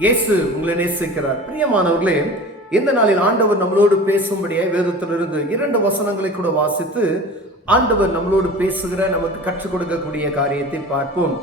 இயேசு உங்களை நேசிக்கிறார். பிரியமானவர்களே, இந்த நாளில் ஆண்டவர் நம்மளோடு பேசும்படியாய் வேதத்திலிருந்து 2 வசனங்களை கூட வாசித்து ஆண்டவர் நம்மளோடு பேசுகிற, நமக்கு கற்றுக் கொடுக்கக்கூடிய காரியத்தை பார்ப்போம்.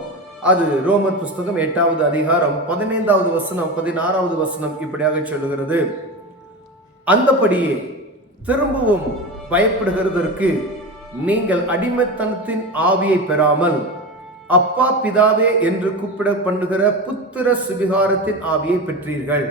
அது ரோமர் புஸ்தகம் 8வது அதிகாரம் 15வது வசனம் 16வது வசனம் இப்படியாக சொல்லுகிறது. அந்தபடியே திரும்பவும் பயப்படுகிறதற்கு நீங்கள் அடிமைத்தனத்தின் ஆவியை பெறாமல் அப்பா பிதாவே என்று கூப்பிட பண்ணுகிற புத்திர சுவிகாரத்தின் ஆவியை பெற்றீர்கள்.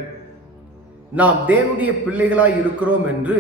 நாம் தேவனுடைய பிள்ளைகளாய் இருக்கிறோம் என்று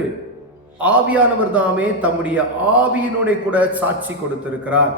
ஆவியானவர் தாமே தம்முடைய ஆவியினோட கூட சாட்சி கொடுத்திருக்கிறார்.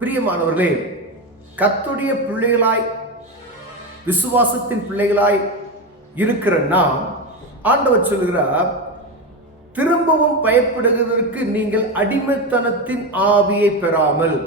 பிரியமானவர்களே, கர்த்தருடைய பிள்ளைகளாய், விசுவாசத்தின் பிள்ளைகளாய் இருக்கிற நாம், ஆண்டவர் சொல்கிறார், திரும்பவும் பயப்படுவதற்கு நீங்கள் அடிமைத்தனத்தின் ஆவியை பெறாமல்.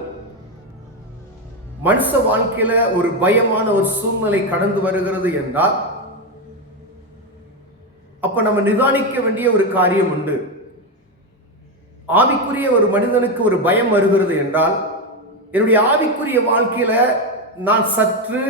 மனுஷ வாழ்க்கையில ஒரு பயமான ஒரு சூழ்நிலை கடந்து வருகிறது என்றால் அப்ப நம்ம நிதானிக்க வேண்டிய ஒரு காரியம் உண்டு. ஆவிக்குரிய ஒரு மனிதனுக்கு ஒரு பயம் வருகிறது என்றால், என்னுடைய ஆவிக்குரிய வாழ்க்கையில நான் சற்று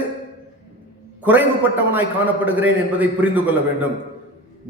குறைவுபட்டவனாய் காணப்படுகிறேன் என்பதை புரிந்து கொள்ள வேண்டும்.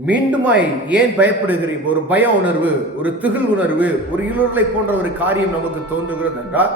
மீண்டுமாய் ஏன் பயப்படுகிறீர்கள்? ஒரு பய உணர்வு, ஒரு திகில் உணர்வு, ஒரு இருளை போன்ற ஒரு காரியம் நமக்கு தோன்றுகிறது என்றால்,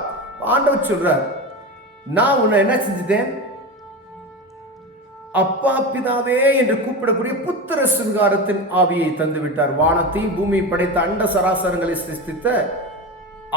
ஆண்டவர் சொல்றார், நான் உன்னை என்ன செஞ்சுட்டேன்? அப்பா பிதாவே என்று கூப்பிடக்கூடிய புத்திர சுவிகாரத்தின் ஆவியை தந்து விட்டார். வானத்தையும் பூமியை படைத்த அண்ட சராசரங்களை சிருஷ்டித்த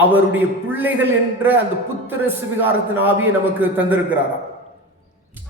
அவருடைய பிள்ளைகள் என்ற அந்த புத்திர சுவிகாரத்தின் ஆவியை நமக்கு தந்திருக்கிறாரா?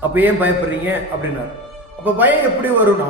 அப்ப ஏன் பயப்படுறீங்க அப்படின்னாரு. அப்ப பயம் எப்படி வரும்னா,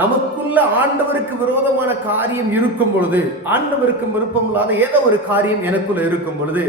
நமக்குள்ள ஆண்டவருக்கு விரோதமான காரியம் இருக்கும் பொழுது, ஆண்டவருக்கு விருப்பம் இல்லாத ஏதோ ஒரு காரியம் எனக்குள்ள இருக்கும் பொழுது,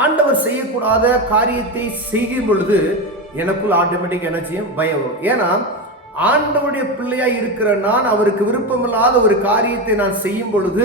ஆண்டவர் செய்யக்கூடாத காரியத்தை செய்யும் பொழுது எனக்குள் ஆட்டோமேட்டிக் என்ன செய்யும்? பயம் வரும். ஏன்னா ஆண்டவருடைய பிள்ளையாய் இருக்கிற நான் அவருக்கு விருப்பமில்லாத ஒரு காரியத்தை நான் செய்யும் பொழுது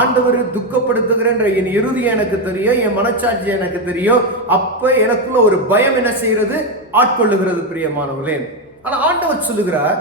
ஆண்டவர் துக்கப்படுத்துகிறேன் என் இறுதி எனக்கு தெரியும், என் மனச்சாட்சி எனக்கு தெரியும். அப்ப எனக்குள்ள ஒரு பயம் என்ன செய்யறது? ஆட்கொள்ளுகிறது. பிரியமானவர்களே, ஆனா ஆண்டவர் சொல்லுகிறார்,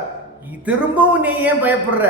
திரும்பவும் நீ ஏன் பயப்படுற?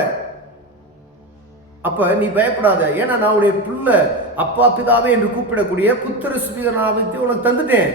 அப்ப நீ பயப்படாத, ஏன்னா நான் உடைய பிள்ளை, அப்பா பிதாவே என்று கூப்பிடக்கூடிய புத்திர சுவிகாரத்தை உனக்கு தந்துட்டேன்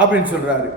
அப்படின்னு சொல்றாரு.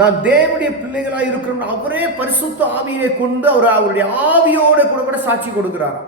நான் தேவனுடைய பிள்ளைகளாக இருக்கிறோம். அவரே பரிசுத்த ஆவியை கொண்டு அவருடைய ஆவியோட கூட சாட்சி கொடுக்கிறார்.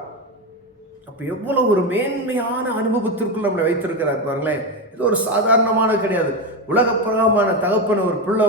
அப்ப எவ்வளவு ஒரு மேன்மையான அனுபவத்திற்குள் நம்மளை வைத்திருக்கிறார் பாருங்களேன். இது ஒரு சாதாரணமான கிடையாது. உலக பிரகமான தகப்பன் ஒரு பிள்ளை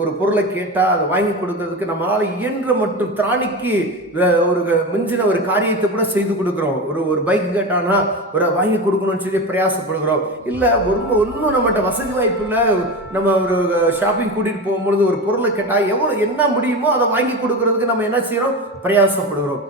ஒரு பொருளை கேட்டால் அதை வாங்கி கொடுக்கறதுக்கு நம்மளால இயன்ற மட்டும் திராணிக்கு ஒரு மிஞ்சின ஒரு காரியத்தை கூட செய்து கொடுக்குறோம். ஒரு பைக் கேட்டானா ஒரு வாங்கி கொடுக்கணும்னு சொல்லி பிரயாசப்படுகிறோம். இல்லை ஒன்றும் நம்மகிட்ட வசதி வாய்ப்பு இல்லை, நம்ம ஒரு ஷாப்பிங் கூட்டிகிட்டு போகும்பொழுது ஒரு பொருளை கேட்டால் என்ன முடியுமோ அதை வாங்கி கொடுக்கறதுக்கு நம்ம என்ன செய்கிறோம்? பிரயாசப்படுகிறோம்.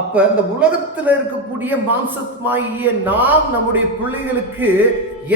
அப்ப இந்த உலகத்தில் இருக்கக்கூடிய மாம்சமாகிய நாம் நம்முடைய பிள்ளைகளுக்கு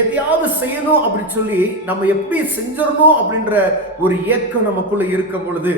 எதையாவது செய்யணும் அப்படின்னு சொல்லி நம்ம எப்படி செஞ்சிடணும் அப்படின்ற ஒரு ஏக்கம் நமக்குள்ள இருக்கும் பொழுது,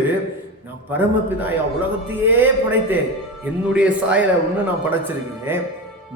நான் பரமபிதாயா உலகத்தையே படைத்தேன், என்னுடைய சாயலை ஒன்று நான் படைச்சிருக்கேன்,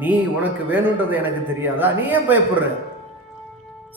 நீ உனக்கு வேணுன்றது எனக்கு தெரியாதா? நீ ஏன் பயப்படுற?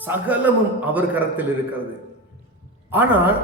சகலமும் அவர் கரத்தில் இருக்கிறது. ஆனால்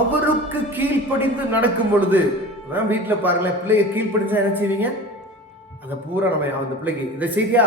அவருக்கு கீழ்ப்படிந்து நடக்கும் பொழுது, வீட்டில் பாருங்களேன், பிள்ளைய கீழ்ப்படிச்சா என்ன செய்வீங்க? அதை பூரா நம்ம அந்த பிள்ளைக்கு இதை செய்தியா,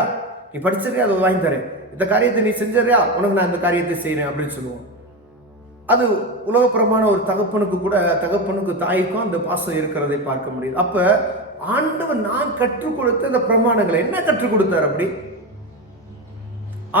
நீ படிச்சிருக்கியா, அதை வாங்கி தரேன், இந்த காரியத்தை நீ செஞ்சியா, உனக்கு நான் இந்த காரியத்தை செய்யறேன் அப்படின்னு சொல்லுவோம். அது உலகப்புறமான ஒரு தகப்பனுக்கு தாய்க்கும் அந்த பாசம் இருக்கிறதை பார்க்க முடியுது. அப்ப ஆண்டவர் நான் கற்றுக் கொடுத்த இந்த பிரமாணங்களை என்ன கற்றுக் கொடுத்தார்? அப்படி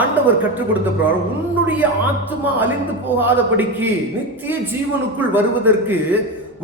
ஆண்டவர் கற்றுக் கொடுத்த பிரமாணம், உன்னுடைய ஆத்மா அழிந்து போகாதபடிக்கு நித்திய ஜீவனுக்குள் வருவதற்கு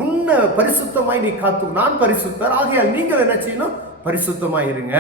உன்னை பரிசுத்தமாய் நீ காத்து. நான் பரிசுத்தர், ஆகையால் நீங்கள் என்ன செய்யணும்? பரிசுத்தமாய் இருங்க.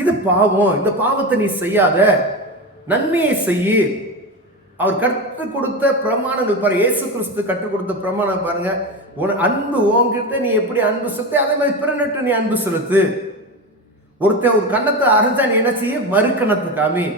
இது பாவம், இந்த பாவத்தை நீ செய்யாத, நன்மையை செய்யி. அவர் கற்றுக் கொடுத்த பிரமாணங்கள் பாரு, இயேசு கிறிஸ்து கற்றுக் கொடுத்த பிரமாணம் பாருங்க. அன்பு உன்கிட்ட நீ எப்படி அன்பு செலுத்த, அதே மாதிரி பிறனிட்டு நீ அன்பு செலுத்து. ஒருத்தன் ஒரு கண்ணத்தை அரைஞ்சா நீ என்ன செய்ய? மறுக்கணத்தை காமி.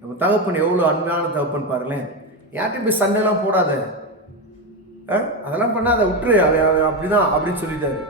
நம்ம தகப்பன் எவ்வளவு அன்பான தகப்பன் பாருங்களேன். யார்கிட்ட போய் சண்டைலாம் போடாத, அதெல்லாம் பண்ணாத, விட்டுரு, அப்படிதான் அப்படின்னு சொல்லிட்டாரு.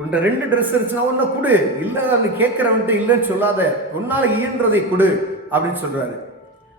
உன்ட 2 ட்ரெஸ் இருந்துச்சுன்னா ஒன்ன கொடு, இல்லை அதை கேட்கிறவன்ட்டு இல்லைன்னு சொல்லாத, உன்னால இயன்றதை கொடு அப்படின்னு சொல்றாரு.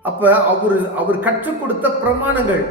அப்ப அவர் கற்றுக் கொடுத்த பிரமாணங்கள்,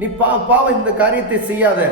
நீ பாவம் இந்த காரியத்தை செய்யாத.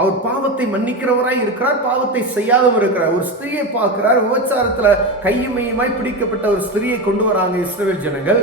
அவர் பாவத்தை மன்னிக்கிறவராய் இருக்கிறார், பாவத்தை செய்யாதவர் இருக்கிறார். ஒரு ஸ்திரியை பார்க்கிறார், விபச்சாரத்துல கையுமையுமாய் பிடிக்கப்பட்ட ஒரு ஸ்திரியை கொண்டு வராங்க இஸ்ரவேல் ஜனங்கள்.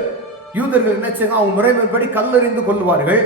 யூதர்கள் என்ன செய்வாங்க, அவங்க முறைமைப்படி கல்லெறிந்து கொள்வார்கள்.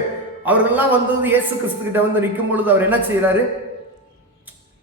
அவர்கள்லாம் வந்தது இயேசு கிறிஸ்து கிட்ட வந்து நிற்கும் பொழுது அவர் என்ன செய்யறாரு,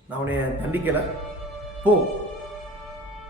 நான் உன்னை தண்டிக்கல போ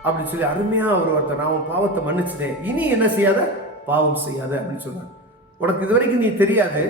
அப்படின்னு சொல்லி அருமையா ஒரு வார்த்தை, நான் உன் பாவத்தை மன்னிச்சிட்டேன், இனி என்ன செய்யாத, பாவம் செய்யாத அப்படின்னு சொன்னார். உனக்கு இதுவரைக்கும் நீ தெரியாது,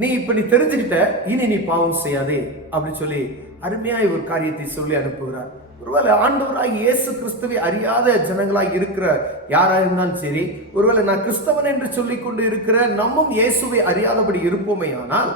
நீ இப்ப நீ தெரிஞ்சுக்கிட்ட, இனி நீ பாவம் செய்யாதே அப்படின்னு சொல்லி அருமையாய் ஒரு காரியத்தை சொல்லி அனுப்புகிறார். ஒருவேளை ஆண்டவராய் இயேசு கிறிஸ்துவை அறியாத ஜனங்களாய் இருக்கிற யாரா இருந்தாலும் சரி, ஒருவேளை நான் கிறிஸ்தவன் என்று சொல்லிக் கொண்டு இருக்கிற நம்மும் இயேசுவை அறியாதபடி இருப்போமே, ஆனால்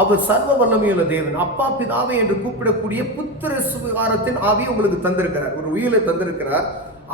அவர் சர்வ வல்லமையுள்ள தேவன், அப்பா பிதாவை என்று கூப்பிடக்கூடிய புத்திர சுவிகாரத்தின் ஆவியை உங்களுக்கு தந்திருக்கிறார், ஒரு உயிரை தந்திருக்கிறார்.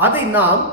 அதை நாம்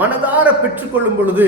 மனதார பெற்றுக்கொள்ளும் பொழுது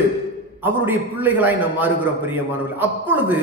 அவருடைய பிள்ளைகளாய் நாம் மாறுகிறோம் பிரியமானவர்கள். அப்பொழுது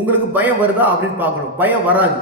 உங்களுக்கு பயம் வருதா அப்படின்னு பார்க்கணும். பயம் வராது.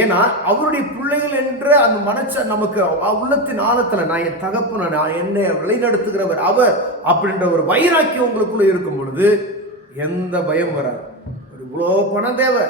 ஏன்னா அவருடைய பிள்ளைகள் என்ற அந்த மனச்ச நமக்கு உள்ளத்தின் ஆழத்துல, நான் என் தகப்பன, நான் என்னை வழிநடத்துகிறவர் அவர் அப்படின்ற ஒரு வைராக்கியம் உங்களுக்குள்ள இருக்கும் பொழுது எந்த பயம் வராது. ஒரு இவ்வளோ பணம் தேவை,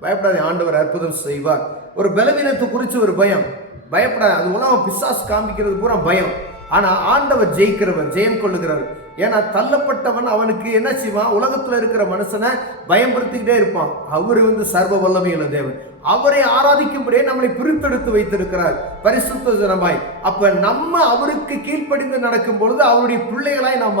பயப்படாது, ஆண்டவர் அற்புதம் செய்வார். ஒரு பலவீனத்தை குறித்து ஒரு பயம், பயப்படாது, அது உலகம் பிசாசு காமிக்கிறது பூரா பயம். ஆனா ஆண்டவர் ஜெயிக்கிறவர், ஜெயம் கொள்ளுகிறவர். ஏன்னா தள்ளப்பட்டவன் அவனுக்கு என்ன செய்வான், உலகத்துல இருக்கிற மனுஷனை பயன்படுத்திக்கிட்டே இருப்பான். அவரு சர்வ வல்லமையுள்ள தேவன், அவரை ஆராதிக்கும்படியே நம்மளை பிரித்தெடுத்து வைத்திருக்கிறார் பரிசுத்த ஜனமாய். அப்ப நம்ம அவருக்கு கீழ்ப்படிந்து நடக்கும் பொழுது அவருடைய பிள்ளைகளாய் நாம்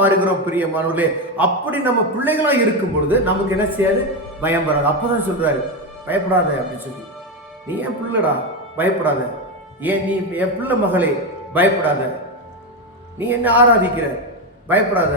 மாறுகிறோம் பிரியமானவர்களே. அப்படி நம்ம பிள்ளைகளாய் இருக்கும் பொழுது நமக்கு என்ன செய்யாது, பயம் வராது. அப்பதான் சொல்றாரு, பயப்படாத அப்படின்னு சொல்லி. நீ என் பிள்ளைடா, பயப்படாத. ஏன் நீ என் பிள்ளை மகளே, பயப்படாத. நீ என்ன ஆராதிக்கிற, பயப்படாத.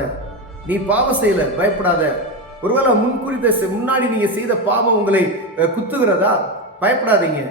நீ பாவம் செய்யல, பயப்படாத. ஒருவேளை முன்னாடி நீங்க செய்த பாவம் உங்களை குத்துகிறதா, பயப்படாதீங்க.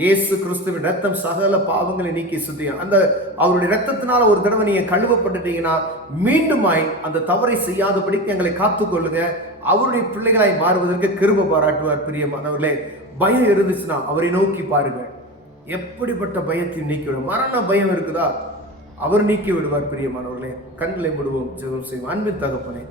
இயேசு கிறிஸ்துவின் ரத்தம் சகல பாவங்களை நீக்கி சுத்தியும். அந்த அவருடைய ரத்தத்தினால ஒரு தடவை நீங்க கழுவப்பட்டுட்டீங்கன்னா மீண்டுமாய் அந்த தவறை செய்யாதபடிக்கு எங்களை காத்துக்கொள்ளுங்க. அவருடைய பிள்ளைகளாய் மாறுவதற்கு கிருபை பாராட்டுவார் பிரியமானவர்களே. பயம் இருந்துச்சுன்னா அவரை நோக்கி பாருங்க, எப்படிப்பட்ட பயத்தையும் நீக்கிவிடும். மரண பயம் இருக்குதா, அவர் நீக்கி விடுவார் பிரியமானவர்களே. கண்களை விடுவோம், ஜெபம் செய்வோம். அன்பின் தகப்பனே,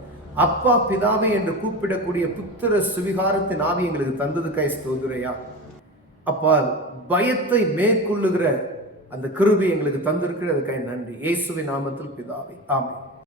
அப்பா பிதாவே என்று கூப்பிடக்கூடிய புத்திர சுவிகாரத்தின் ஆவி எங்களுக்கு தந்ததுக்காய் ஸ்தோத்திரையா. அப்பா, பயத்தை மேற்கொள்ளுகிற அந்த கிருபை எங்களுக்கு தந்திருக்கிறதுக்காய் நன்றி. இயேசுவின் நாமத்தில் பிதாவே, ஆமென்.